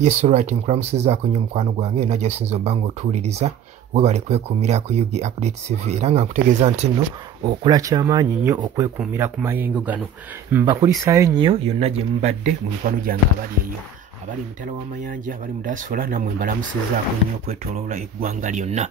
Yes, right. Nkulamusiza akonyo mukwano gwange najja sinzo bango otuuliriza webale kwekuumira ku Yugi Update TV era nga nkutegeeza nti nno okola kyamaanyi nnyo okwekuumira ku mayengo gano. Mbakulisaayo nnyo yonna gye mubadde mu mikwano gyange abali eyo abali emitala w'amayanja abali mu diaspora nammwe mbalamusizaako nnyo okwetooloola eggwanga lyonna.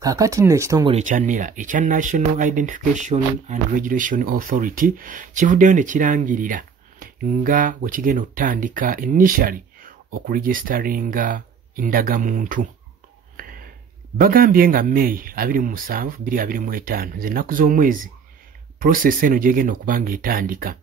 Kaakati nno ekitongole ekya NIRA ekya National Identification and Regulation Authority kivuddeyo ne kirangirira nga bwe kigenda okutandika initially okuregistaringa ndagamuntu. Bagambye nga May 27, 2025 nze ennaku z'omwezi process eno gyegenda okuba nga etandika.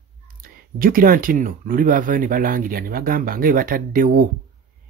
Jjukira nti nno luli baavayo ne balangirira ne bagamba nga bataddewo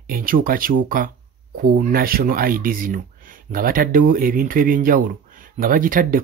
enkyukakyuka ku national ID zino nga bataddewo ebintu eby'enjawulo nga bagitadde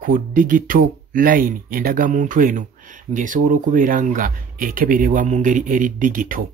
ku digital line endagamuntu eno ng'esobola okubeera nga ekeberebwa mu ngeri eri digital.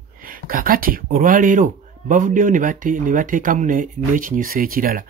Kakati olwaleero bavuddeyo ne bateekamu n'ekinyuso ekirala.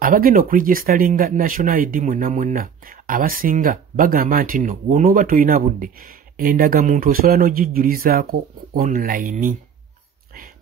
Abagenda okuregistaringa national ID mwonna abasinga bagamba nti nno wonooba tolina budde endagamuntu osobola n'ogijjulizaako online.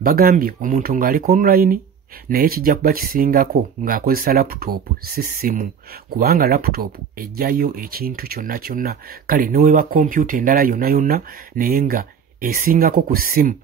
Bagambye omuntu ng'aliko online naye kijja kuba kisingako ng'akozesa laptop si ssimu kubanga laptop ejjayo ekintu kyonna kyonna kale ne weeba kompyuta endala yonna naye nga esingako ku ssimu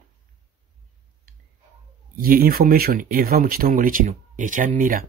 ye information eva mu kitongole kino ekya NIRA.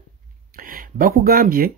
Bakugambye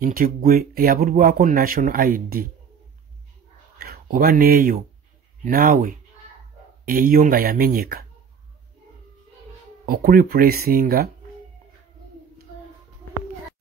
nti gwe eyabulwako national ID oba neeyo naawe eyo nga yamenyeka okureplacinga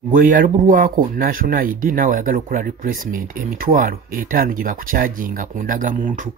gwe yalubulwako national ID naawe ayagala okukola replacement emitwalo 5 gye bakukyajinga ku ndagamuntu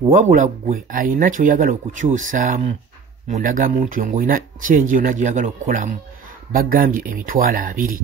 wabula gwe ayina kyoyagala okukyusaamu mu ndagamuntu ng'olina kyenji yonna gyoyagala okukolamu bagambye emitwalo 2.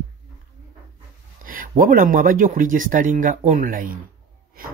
Wabula mmwe abajja okuregistaringa online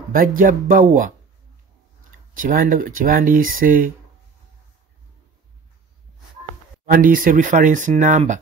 bajja bawa kibandiise reference number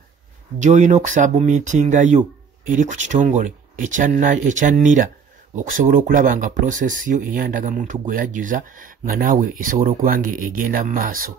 gy'olina okusubmitingayo eri ku kitongole ekya NIRA okusobola okulaba nga process yo eyandagamuntu gwe yajjuza nga naawe esobola okuba nga egenda mu maaso.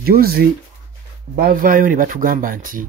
Juzi bavaayo ne batugamba nti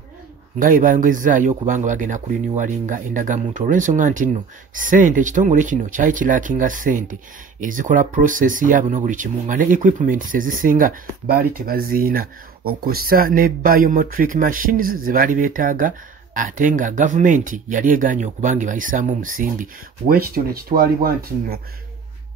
nga bwe bangezaayo okubanga bagenda ku renewalinga endagamuntu olw'ensonga nti nno ssente ekitongole kino kyali kiraakinga ssente ezikola process ya buno buli kimu nga ne equipment sezisinga baali tebaziina okussa ne biometric machines ze baali beetaaga ate nga gavumenti yali egaanye okuba nga bayisaamu omusimbi w'ekityo ne kitwalibwa nti nno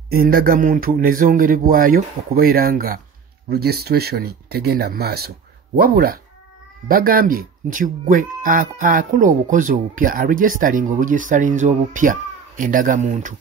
endagamuntu ne zongerebwayo okubeera nga registration tegenda mu maaso. Wabula bagambye nti gwe akola obukozi obupya aregistaringa oburegistarinze obupya endagamuntu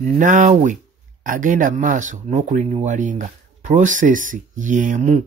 naawe agenda mu maaso n'okurenewalinga process yeemu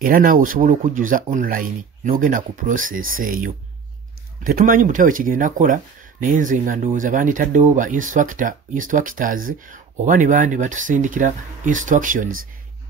era naawe osobola okujjuza online n'ogenda ku process eyo. Tetumanyi butya bwe kigenda kukola naye nze nga ndowooza banditaddewo ba instructors oba ne bandi batusindikira instructions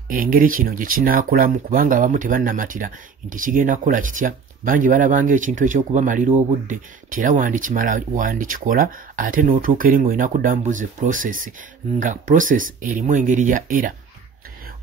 engeri kino gye kinaakolamu kubanga abamu tebannamatira nti kigenda kukola kitya. Bangi balabanga ekintu ekyokubamalira obudde nti era wandikikola ate n'otuuka eri ng'olina kuddamu buzi process nga process erimu engeri ya era.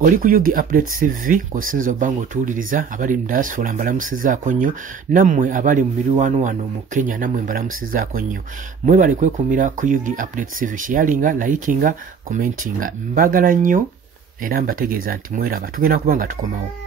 Oli ku Yugi Update TV kusinza obanga otuuliriza abali mu diaspora mbalamusizaako nnyo nammwe abali mu miriraano wano mu Kenya nammwe mbalamusizaako nnyo. Mwebale kwekuumira ku Yugi Update TV sharinga likinga commentinga mbagala nnyo era mbategeeza nti mweraba tugenda kuba nga tukomawo.